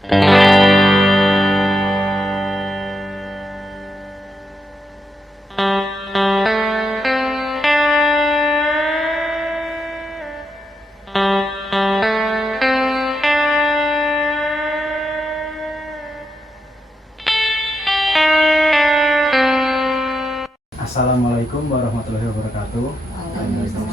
Assalamualaikum warahmatullahi wabarakatuh.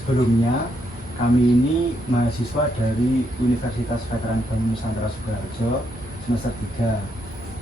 Sebelumnya, kami ini mahasiswa dari Universitas Veteran Bangun Nusantara Sukoharjo semester 3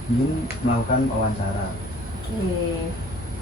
ingin melakukan wawancara. Oke.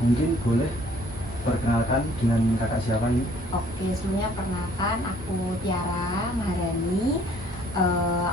Mungkin boleh perkenalkan dengan kakak siapa nih? Oke, sebelumnya perkenalkan aku Tiara Maharani,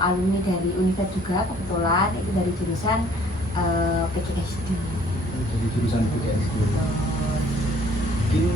alumni dari Univet juga kebetulan, itu dari jurusan PGSD. Dari jurusan PGSD. Mungkin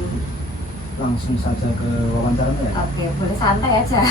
langsung saja ke wawancaranya ya? Oke, boleh santai aja.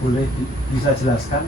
Boleh bisa jelaskan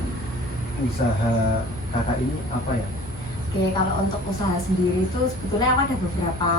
usaha kakak ini apa ya? Oke, kalau untuk usaha sendiri itu sebetulnya aku ada beberapa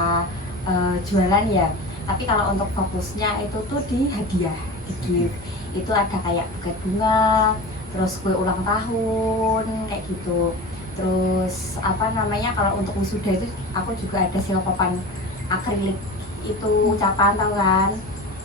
jualan ya. Tapi kalau untuk fokusnya itu tuh di hadiah, di gift. Itu ada kayak buket bunga, terus kue ulang tahun, kayak gitu. Terus apa namanya, kalau untuk wisuda itu aku juga ada papan akrilik, itu ucapan tau kan?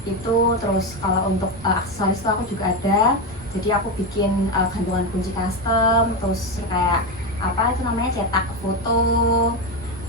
Itu terus kalau untuk aksesoris itu aku juga ada. Jadi aku bikin gantungan kunci custom, terus kayak apa itu namanya, cetak foto,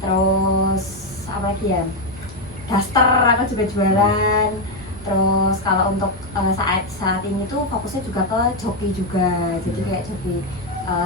terus apa lagi ya, daster aku juga jualan. Terus kalau untuk saat ini tuh fokusnya juga ke joki juga, jadi kayak joki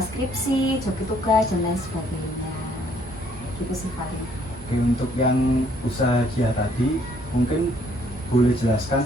skripsi, joki tugas dan lain sebagainya, gitu sih paling. Oke, untuk yang usaha Gia tadi mungkin boleh jelaskan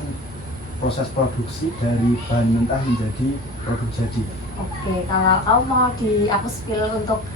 proses produksi dari bahan mentah menjadi produk jadi. Oke, kalau kamu mau aku spill untuk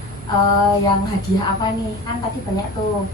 yang hadiah apa nih? Kan tadi banyak tuh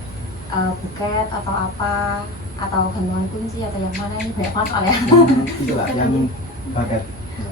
buket atau apa, atau gantungan kunci atau yang mana, ini banyak banget soalnya. Itulah yang buket.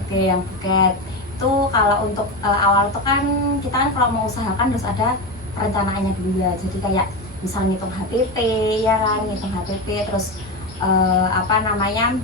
Oke, yang buket itu kalau untuk awal itu kan kita kan kalau mau usahakan harus ada perencanaannya dulu ya. Jadi kayak misal ngitung HPP ya kan, ngitung HPP, terus apa namanya,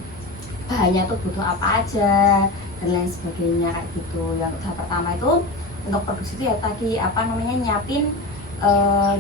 bahannya tuh butuh apa aja dan lain sebagainya kayak gitu. Yang tahap pertama itu untuk produksi itu ya tadi apa namanya, nyiapin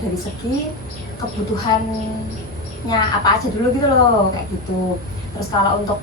dari segi kebutuhannya apa aja dulu gitu loh, kayak gitu. Terus kalau untuk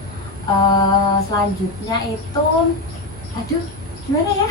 selanjutnya itu aduh gimana ya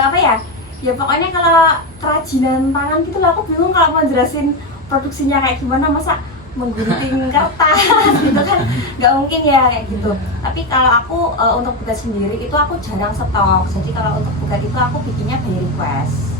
apa ya, ya pokoknya kalau kerajinan tangan gitu loh, aku bingung kalau mau jelasin produksinya kayak gimana, masa menggunting kertas gitu kan nggak mungkin ya kayak gitu. Tapi kalau aku untuk buket sendiri itu aku jarang stok. Jadi kalau untuk buket itu aku bikinnya by request.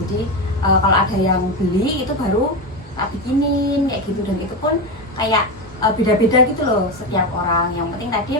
Jadi kalau ada yang beli itu baru tak bikinin kayak gitu, dan itu pun kayak beda-beda gitu loh setiap orang. Yang penting tadi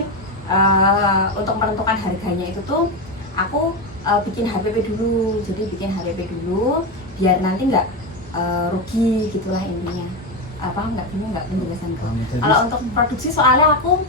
untuk menentukan harganya itu tuh aku bikin HPP dulu. Jadi bikin HPP dulu biar nanti nggak rugi gitulah intinya. Apa nggak penjelasan tuh. Kalau untuk produksi soalnya aku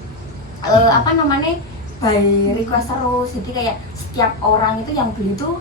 apa namanya, by request terus. Jadi kayak setiap orang itu yang beli tuh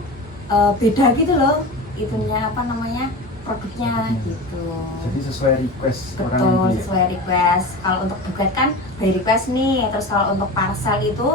beda gitu loh itunya, apa namanya, produknya gitu. Jadi sesuai request orang yang betul, beli. sesuai request. Kalau untuk buket kan by request nih. Terus kalau untuk parcel itu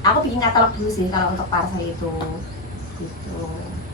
aku bikin katalog dulu sih kalau untuk parcel itu gitu.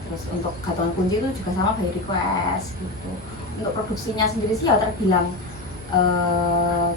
Terus untuk gantungan kunci itu juga sama by request gitu. Untuk produksinya sendiri sih ya terbilang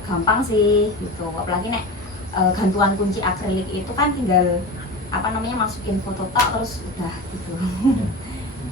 gampang sih gitu. Apalagi nek gantungan kunci akrilik itu kan tinggal apa namanya, masukin foto tok terus udah gitu.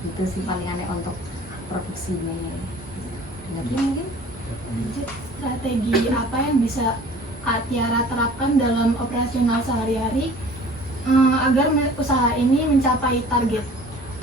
Itu sih paling aneh untuk produksinya. Lagi mungkin strategi apa yang bisa Kak Tiara terapkan dalam operasional sehari-hari agar usaha ini mencapai target?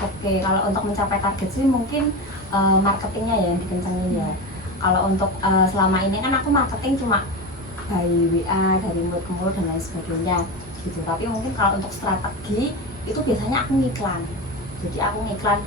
Oke, kalau untuk mencapai target sih mungkin marketingnya ya yang dikencengin ya. Kalau untuk selama ini kan aku marketing cuma by WA, dari mulut ke mulut dan lain sebagainya gitu. Tapi mungkin kalau untuk strategi itu biasanya aku ngiklan. Jadi aku ngiklan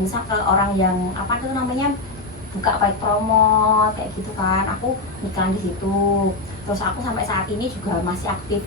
misal ke orang yang apa tuh namanya, buka paid promo kayak gitu kan, aku ngiklan di situ. Terus aku sampai saat ini juga masih aktif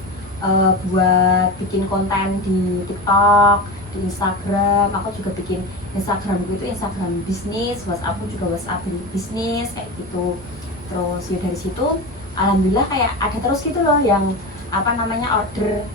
buat bikin konten di TikTok, di Instagram. Aku juga bikin Instagram gitu, Instagram bisnis, WhatsApp juga WhatsApp bisnis kayak gitu. Terus ya dari situ alhamdulillah kayak ada terus gitu loh yang apa namanya order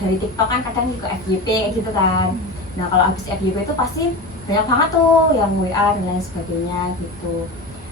dari TikTok kan kadang juga FYP gitu kan. Nah kalau habis FYP itu pasti banyak banget tuh yang WA dan lain sebagainya gitu.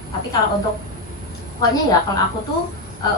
Tapi kalau untuk pokoknya ya kalau aku tuh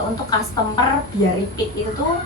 untuk customer biar repeat itu tuh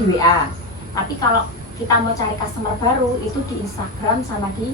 di WA. Tapi kalau kita mau cari customer baru itu di Instagram sama di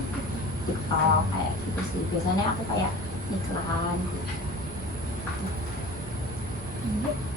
TikTok kayak gitu sih. Biasanya aku kayak iklan.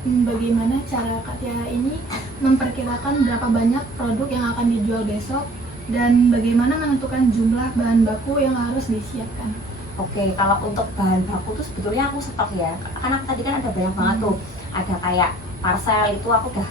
Bagaimana cara Kak Tiara ini memperkirakan berapa banyak produk yang akan dijual besok dan bagaimana menentukan jumlah bahan baku yang harus disiapkan? Oke, kalau untuk bahan baku tuh sebetulnya aku stok ya. Karena tadi kan ada banyak banget tuh. Ada kayak parcel itu aku udah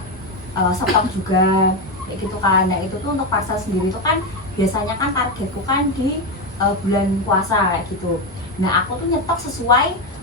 stok juga kayak gitu kan. Nah itu tuh untuk parcel sendiri itu kan biasanya kan targetku kan di bulan puasa kayak gitu. Nah aku tuh nyetok sesuai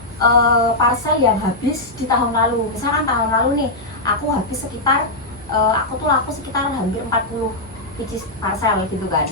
parcel yang habis di tahun lalu. Misalkan tahun lalu nih aku habis sekitar aku tuh laku sekitar hampir 40 pieces parcel gitu kan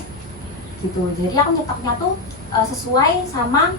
gitu. Jadi aku nyetoknya tuh sesuai sama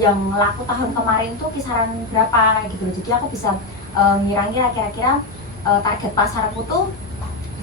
yang laku tahun kemarin tuh kisaran berapa gitu. Jadi aku bisa ngira-ngira kira-kira target pasarku tuh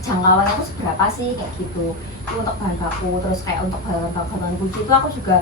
jangkauannya tuh seberapa sih kayak gitu. Itu untuk bahan baku. Terus kayak untuk bahan kunci itu aku juga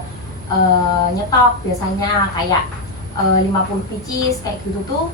nyetok biasanya kayak 50 pieces kayak gitu tuh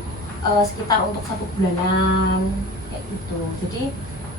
sekitar untuk 1 bulanan kayak gitu. Jadi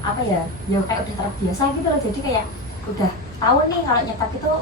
apa ya kayak udah terbiasa gitu loh. Jadi kayak udah tahu nih kalau nyetok itu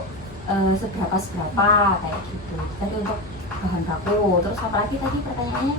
seberapa kayak gitu. Jadi untuk bahan baku. Terus apalagi tadi pertanyaannya?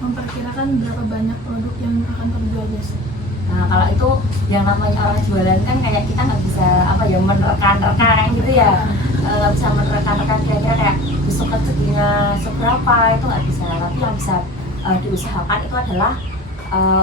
Memperkirakan berapa banyak produk yang akan terjual besok. Nah kalau itu yang namanya orang jualan kan kayak kita nggak bisa apa ya menerka-nerka gitu ya. Nggak bisa menerka-nerka kira-kira kayak besok rezekinya seberapa, itu nggak bisa. Tapi yang bisa diusahakan itu adalah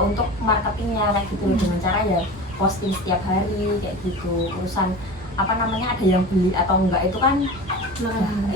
untuk marketingnya kayak gitu dengan cara ya posting setiap hari kayak gitu. Urusan apa namanya ada yang beli atau enggak itu kan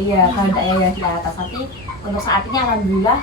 iya kehendak ya di atas. Tapi untuk saat ini alhamdulillah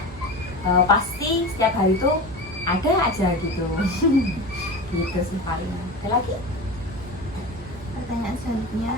pasti setiap hari itu ada aja gitu. Gitu sih paling. Ada lagi? Pertanyaan selanjutnya,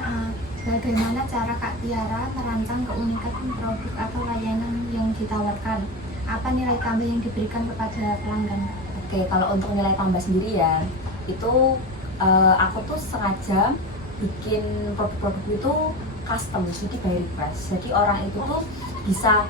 bagaimana cara Kak Tiara merancang keunikan produk atau layanan yang ditawarkan? Apa nilai tambah yang diberikan kepada pelanggan? Oke, kalau untuk nilai tambah sendiri ya, itu aku tuh sengaja bikin produk-produk itu custom, jadi by request. Jadi orang itu tuh bisa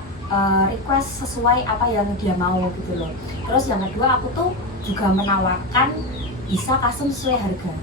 request sesuai apa yang dia mau gitu loh. Terus yang kedua aku tuh juga menawarkan bisa custom sesuai harga.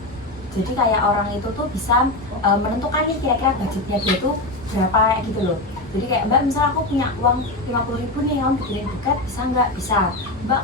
Jadi kayak orang itu tuh bisa menentukan nih kira-kira budgetnya dia tuh berapa gitu loh. Jadi kayak Mbak misal aku punya uang 50.000 nih, kamu bikinin buket bisa nggak? Bisa. Mbak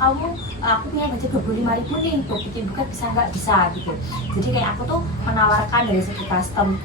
aku punya budget 25.000 nih, mau bikin buket bisa nggak? Bisa gitu. Jadi kayak aku tuh menawarkan dari segi custom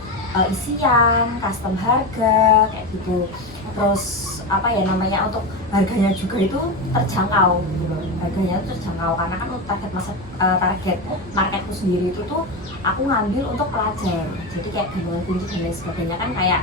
isian, custom harga kayak gitu. Terus apa ya namanya untuk harganya juga itu terjangkau gitu loh. Harganya itu terjangkau karena kan untuk target marketku sendiri itu tuh aku ngambil untuk pelajar. Jadi kayak gabungan kunci dan lain sebagainya kan kayak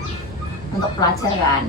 untuk pelajar kan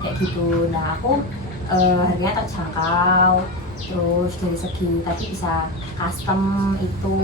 kayak gitu. Nah aku harganya terjangkau. Terus dari segi tadi bisa custom itu.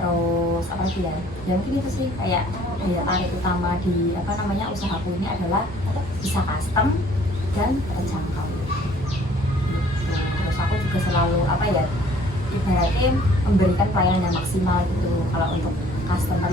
Terus apa lagi ya? Ya mungkin itu sih kayak daya tarik utama di apa namanya usahaku ini adalah bisa custom dan terjangkau gitu. Terus aku juga selalu apa ya ibaratnya memberikan pelayanan yang maksimal gitu kalau untuk customer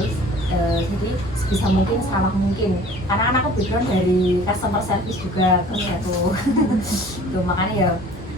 jadi sebisa mungkin sama mungkin karena kan aku background dari customer service juga terus ya tuh tuh makanya ya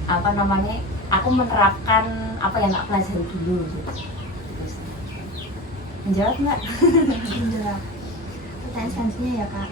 apa namanya aku menerapkan apa yang tak pelajari dulu gitu. Menjawab nggak? Menjawab. Pertanyaan selanjutnya ya Kak,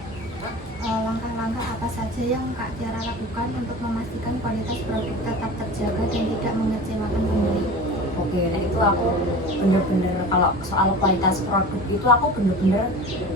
langkah-langkah apa saja yang Kak Tiara lakukan untuk memastikan kualitas produk tetap terjaga dan tidak mengecewakan pembeli? Oke, nah itu aku bener-bener kalau soal kualitas produk itu aku bener-bener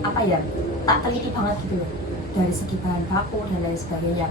apa ya tak teliti banget gitu loh dari segi bahan baku dan lain sebagainya.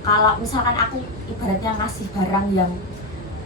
Kalau misalkan aku ibaratnya ngasih barang yang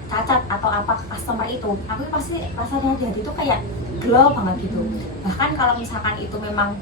cacat atau apa ke customer itu, aku pasti rasanya di hati itu kayak glow banget gitu. Bahkan kalau misalkan itu memang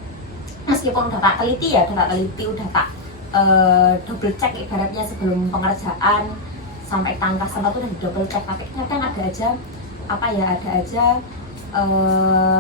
meskipun udah tak teliti ya, udah tak double check ibaratnya sebelum pengerjaan sampai tangan customer tuh udah di double check, tapi kadang ada aja apa ya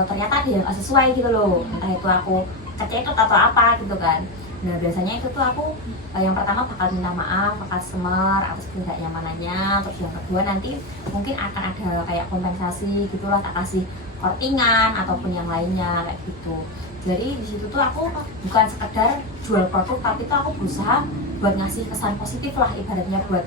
ternyata ada yang gak sesuai gitu loh, entah itu aku kecetut atau apa gitu kan. Nah biasanya itu tuh aku yang pertama bakal minta maaf ke customer atas ketidaknyamanannya, terus yang kedua nanti mungkin akan ada kayak kompensasi gitulah, tak kasih kortingan ataupun yang lainnya kayak gitu. Jadi di situ tuh aku bukan sekedar jual produk, tapi tuh aku berusaha buat ngasih kesan positif lah ibaratnya buat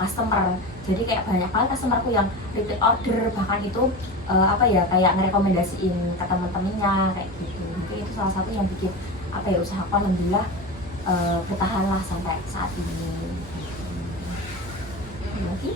customer. Jadi kayak banyak banget customerku yang repeat order, bahkan itu kayak ngerekomendasiin ke teman-temannya kayak gitu. Mungkin itu salah satu yang bikin usahaku alhamdulillah bertahan lah sampai saat ini. Lagi?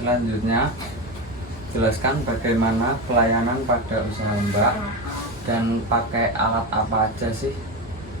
Selanjutnya, jelaskan bagaimana pelayanan pada usaha Mbak dan pakai alat apa aja sih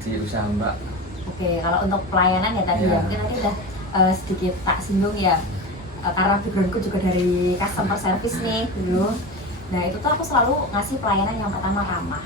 di usaha Mbak? Oke, kalau untuk pelayanan ya tadi ya mungkin nanti udah sedikit tak singgung ya, karena backgroundku juga dari customer service nih dulu. Nah itu tuh aku selalu ngasih pelayanan yang pertama ramah,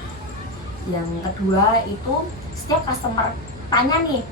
yang kedua itu setiap customer tanya nih,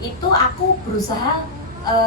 itu aku berusaha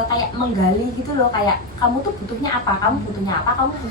kayak menggali gitu loh, kayak kamu tuh butuhnya apa, kamu punya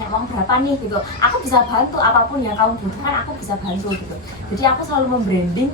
uang berapa nih gitu, aku bisa bantu apapun yang kamu butuhkan, aku bisa bantu gitu. Jadi aku selalu membranding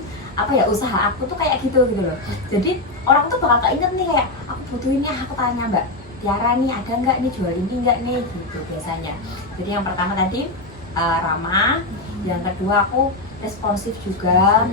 usaha aku tuh kayak gitu loh. Jadi orang tuh bakal keinget nih, kayak aku butuh ini, aku tanya Mbak Tiara nih ada nggak nih, jual ini nggak nih gitu biasanya. Jadi yang pertama tadi ramah, yang kedua aku responsif juga,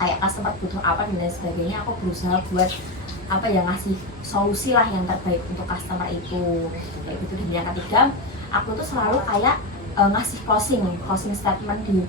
kayak customer butuh apa dan lain sebagainya aku berusaha buat ngasih solusi lah yang terbaik untuk customer itu kayak gitu. Dan yang ketiga aku tuh selalu kayak ngasih closing statement di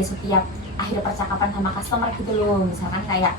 setiap akhir percakapan sama customer gitu loh. Misalkan kayak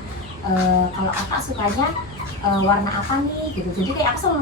kalau kakak sukanya warna apa nih gitu. Jadi kayak aku selalu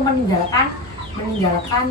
meninggalkan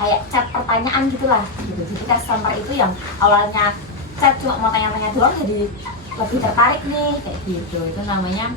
kayak chat pertanyaan gitulah gitu. Jadi customer itu yang awalnya chat cuma mau tanya-tanya doang jadi lebih tertarik nih kayak gitu. Itu namanya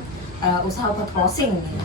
usaha buat closing gitu.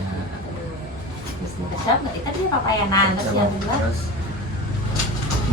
Terus yang kedua tadi pelayanan, terus yang kedua terus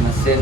mesin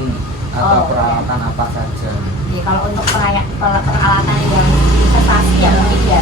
atau peralatan apa saja? Ya, kalau untuk peralatan yang investasi ya mungkin ya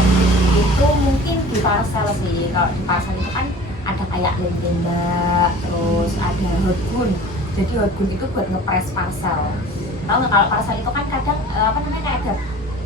itu mungkin di parcel sih. Kalau di parcel itu kan ada kayak lem-lembak, terus ada hotgun. Jadi hotgun itu buat ngepres parcel. Tahu nggak kalau parcel itu kan kadang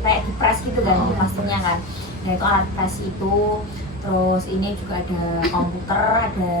kayak di press gitu kan, di pastinya kan. Nah itu alat press itu. Terus ini juga ada komputer, ada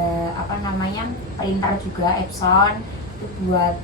printer juga, Epson itu buat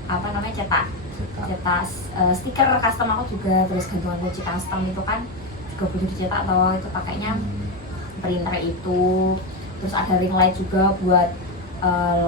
cetak stiker custom aku juga. Terus gantungan kunci custom itu kan juga butuh dicetak loh, itu pakainya printer itu. Terus ada ring light juga buat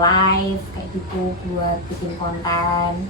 live kayak gitu, buat bikin konten.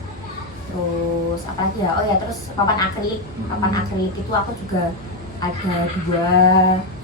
Terus apalagi ya, terus papan akrilik itu aku juga ada 2.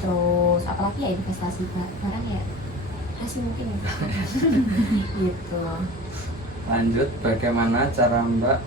Terus apalagi ya investasi barang ya masih mungkin gitu. Lanjut, bagaimana cara Mbak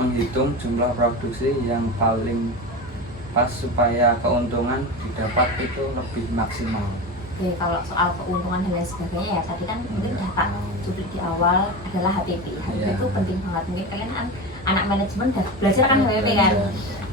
menghitung jumlah produksi yang paling pas supaya keuntungan didapat itu lebih maksimal? Oke, kalau soal keuntungan dan lain sebagainya ya tadi kan mungkin data juplik di awal adalah HPP. HPP itu penting banget. Mungkin kalian anak manajemen udah belajar kan HPP kan,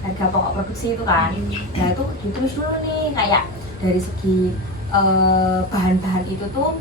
harga pokok produksi itu kan. Nah itu ditulis dulu nih kayak dari segi bahan-bahan itu tuh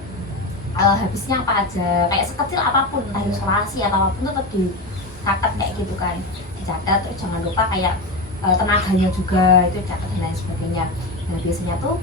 habisnya apa aja, kayak sekecil apapun, entah isolasi atau apapun tetap dicatat kayak gitu kan, dicatat. Terus jangan lupa kayak tenaganya juga itu catat dan lain sebagainya. Nah biasanya tuh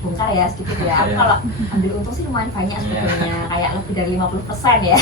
bongkar ya sedikit ya, aku kalau ambil untung sih lumayan banyak sebetulnya, kayak lebih dari 50% ya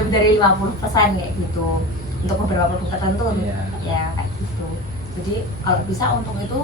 lebih dari 50% kayak gitu untuk beberapa produk tertentu ya kayak gitu. Jadi kalau bisa untung itu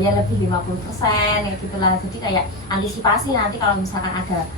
ya lebih 50% kayak gitulah. Jadi kayak antisipasi nanti kalau misalkan ada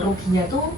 ruginya tuh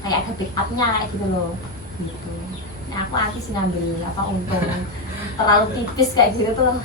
kayak ada backupnya kayak gitu loh gitu. Nah aku anti sih ngambil untung terlalu tipis kayak gitu tuh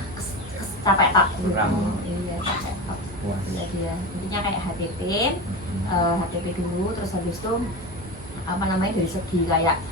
capek tak kurang. Iya capek tak. Iya dia intinya kayak HTP dulu, terus habis itu dari segi kayak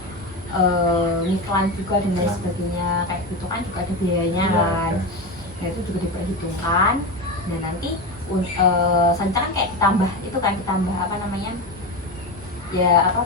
iklan juga dan lain sebagainya kayak gitu kan juga ada biayanya kan. Nah itu juga diperhitungkan. Nah nanti selanjutnya kan kayak ditambah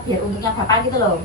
biar untungnya bakal gitu loh.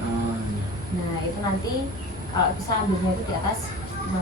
Nah itu nanti kalau bisa ambilnya itu di atas 50%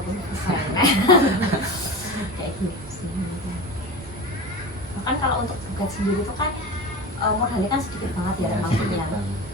kayak gitu sih. Bahkan kalau untuk buket sendiri itu kan modalnya kan sedikit banget ya maksudnya.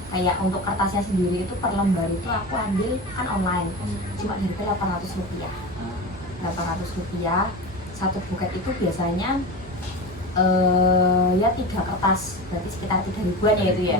kayak untuk kertasnya sendiri itu per lembar itu aku ambil kan online, cuma harga Rp800. Rp800 satu buket itu biasanya ya 3 kertas, berarti sekitar 3.000-an ya itu ya.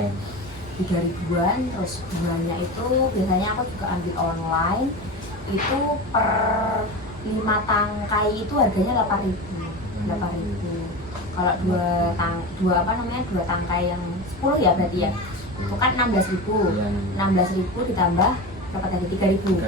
3.000-an, terus bunganya itu biasanya aku juga ambil online itu per 5 tangkai itu harganya 8.000. Kalau dua tangkai yang 10 ya berarti ya, itu kan 16.000. 16.000 ditambah berapa tadi, 3.000.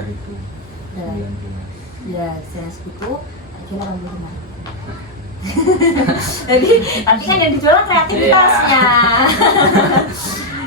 Ya saya segitu kira 85. Jadi tapi kan yang dijual kreativitasnya.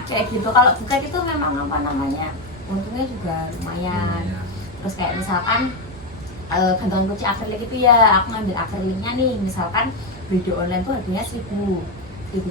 Kayak gitu. Kalau buket itu memang apa namanya, untungnya juga lumayan. Terus kayak misalkan gantungan kunci akrilik itu ya, aku ngambil akriliknya nih, misalkan beli di online tuh harganya 1.000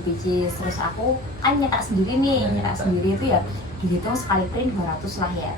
pieces, terus aku kan nyetak sendiri nih, nyetak sendiri itu ya dihitung sekali print 200 lah ya,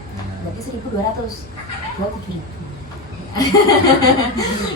berarti 1.200, jual 3.000.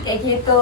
Kayak gitu.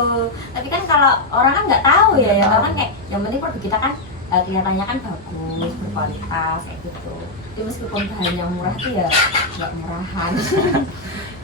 Tapi kan kalau orang kan nggak tahu ya, yang tahu kan kayak yang penting produk kita kan kelihatannya kan bagus, berkualitas kayak gitu. Jadi meskipun bahannya murah tuh ya nggak murahan.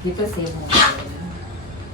Gitu sih mungkin.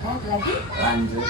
Ada lagi? Lanjut.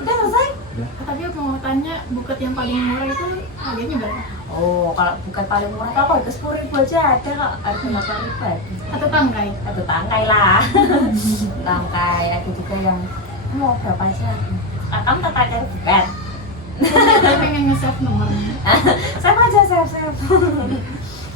Udah selesai? Tapi aku mau tanya, buket yang paling murah itu harganya berapa? Oh, kalau bukan paling murah tuh aku harga 10.000 aja ada kok, harga 8.000 ada. Atau tangkai? Satu tangkai lah. Tangkai, ada juga yang mau berapa aja. Kamu tertarik dari buket? Saya pengen nge-save nomornya. Save aja, save.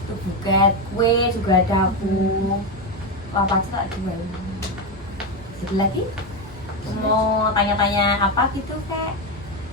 Itu buket, kue juga ada aku. Apa aja tak jual. Jadi lagi? Mau tanya-tanya apa gitu kayak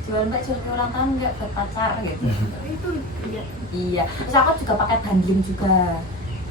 jual mbak, jual ke ulang tahun nggak buat pacar gitu. Itu lihat. Iya, terus aku juga pakai bundling juga.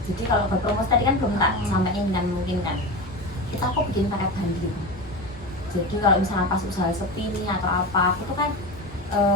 Jadi kalau buat promosi tadi kan belum tak sampaikan kan mungkin kan. Itu aku bikin pakai bundling. Jadi kalau misalnya pas usaha sepi nih atau apa, aku tuh kan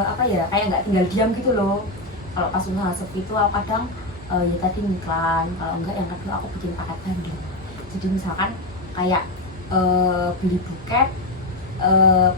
apa ya, kayak nggak tinggal diam gitu loh. Kalau pas usaha sepi itu aku kadang ya tadi ngiklan, kalau enggak yang kedua aku bikin paket bundling. Jadi misalkan kayak beli buket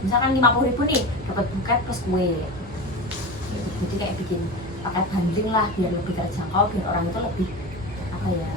misalkan 50.000 nih, dapat buket plus kue. Jadi kayak bikin paket bundling lah biar lebih terjangkau, biar orang itu lebih apa ya,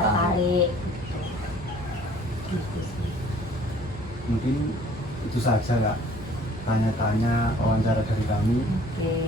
tertarik gitu sih. Mungkin itu saja Kak, tanya-tanya wawancara dari kami. Oke.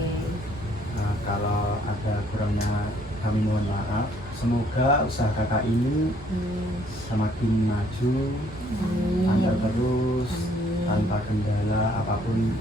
Nah, kalau ada kurangnya kami mohon maaf. Semoga usaha kakak ini semakin maju, lancar terus, tanpa kendala apapun.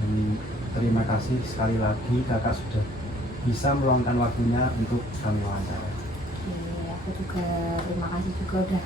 Dan terima kasih sekali lagi kakak sudah bisa meluangkan waktunya untuk kami wawancara. Oke, aku juga terima kasih juga udah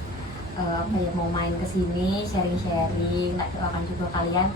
apa ya, mau main ke sini sharing-sharing. Tak doakan juga kalian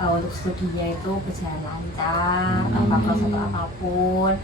untuk studinya itu berjalan lancar, tanpa proses atau apapun.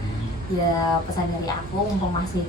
Ya pesan dari aku, mumpung masih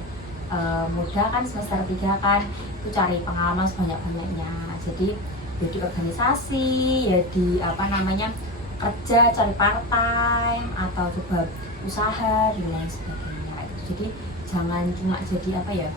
muda kan, semester 3 kan, itu cari pengalaman sebanyak-banyaknya. Jadi ya di organisasi, ya di apa namanya, kerja, cari part time atau coba usaha dan lain sebagainya. Jadi jangan cuma jadi apa ya,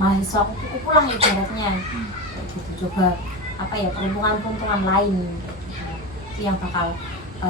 mahasiswa kupu-kupu lah ibaratnya. Kayak gitu, coba apa ya, peruntungan-peruntungan lain kayak gitu. Itu yang bakal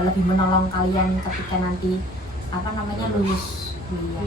lebih menolong kalian ketika nanti apa namanya, lulus kuliah.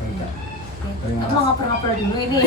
Baik, Kak. Oke. Kamu mau ngobrol-ngobrol dulu ini.